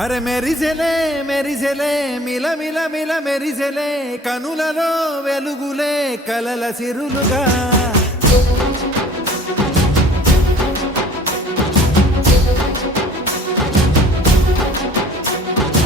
అరే మెరిసెలే మెరిసెలే మిల మిల మిల మెరిసెలే కనులలో వెలుగులే కలల సిరులుగా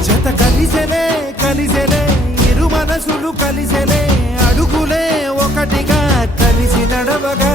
జత కలిసెలే కలిసెలే ఇరు మనసులు కలిసెలే అడుగులే ఒకటిగా కలిసి నడవగా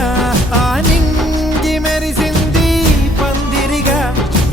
ఆ నింగి మెరిసింది పందిరిగా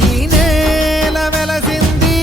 ఈ నేల వెలసింది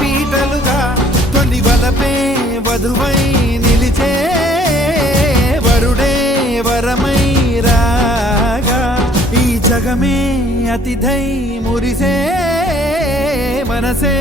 పీటలుగా తొలి వలపే వధువై నిలిచే వరుడే వరమై రాగా ఈ జగమే అతిథై మురిసే మనసే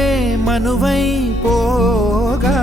మనువై పోగా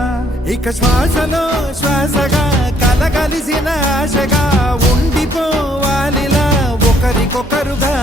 ఇక శ్వాసలో శ్వాసగా కలగలిసిన ఆశగా ఉండిపోవాలిలా ఒకరికొకరుగా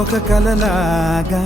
ఒక కలలాగా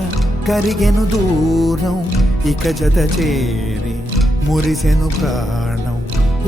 కరిగెను దూరం ఇక జత చేరి మురిసెను ప్రాణం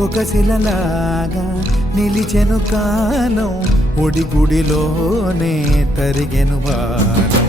ఒక శిలలాగా నిలిచెను కాలం ఒడిగుడిలోనే తరిగెను వారం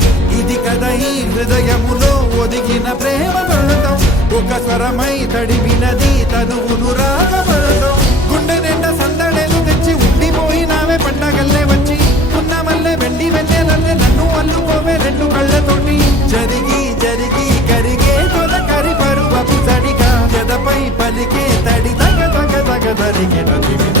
ఇది కదా ఈ హృదయములో ఒదిగిన ప్రేమ పడతాం ఒక స్వరమై తడివినది తనువును రాగపడతాం గుండె నిండా సందడేలు తెచ్చి ఉండిపోయినావే పండగల్లే వచ్చి ఉన్నమల్లే వెండి వెన్నెలల్లే నన్ను అల్లుకోవే రెండు కళ్ళతోటి జరిగి జరిగి కరిగే తొల కరి పరువపు తడిగా ఎదపై పలికే తడి తగ తగ తగ తరిగిన దివిన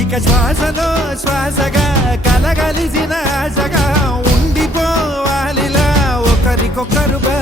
ఇక శ్వాసలో శ్వాసగా కలగలిసిన ఆశగా ఉండిపోవాలిలా ఒకరికొకరుగా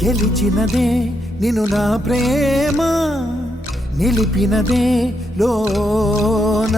గెలిచినదే నిన్ను నా ప్రేమ నిలిపినదే లోన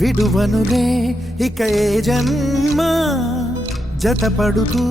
విడువనులే ఇక ఏ జన్మ జతపడుతూ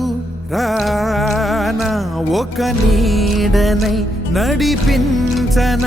రానా ఒక నీడనై నడిపించన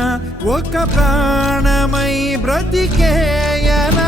ఒక ప్రాణమై బ్రతికేయనా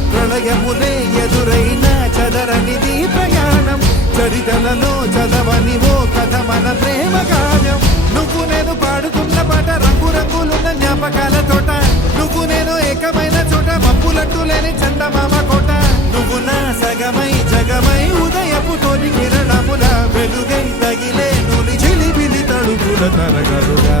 ప్రళయములే ఎదురైన చదరనిది ప్రయాణం చరితలలో చదవని ఓ కథ మన ప్రేమ గాయం నువ్వు నేను పాడుతున్న పాట రంగు రంగులున్న జ్ఞాపకాల తోట నువ్వు నేను ఏకమైన చోట మబ్బులట్టు లేని చందమామ కోట నువ్వు నా సగమై జగమై ఉదయపు తోని కిరణముల వెలుగై తగిలే నులి చిలిబిలి తడుగుల తరగలుగా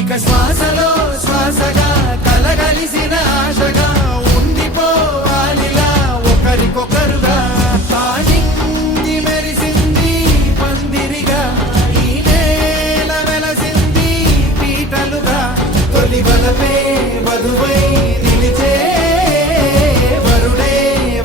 ఇక శ్వాసలో శ్వాసగా కలగలిసిన ఆశగా ఉండిపోవాలిలా ఒకరికొకరుగా నింగి మెరిసింది పందిరిగా ఈ నేల వెలసింది పీటలుగా తొలి వలపే వధువై నిలిచే వరుడే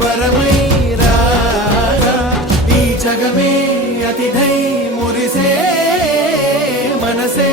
వరమై రాగా ఈ జగమే అతిథై మురిసే మనసే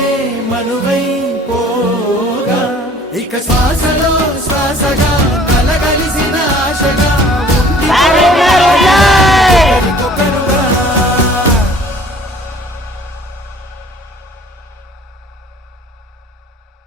మనువై పోగా ఇక శ్వాసలో శ్వాసగా కలగలిసిన ఆశగా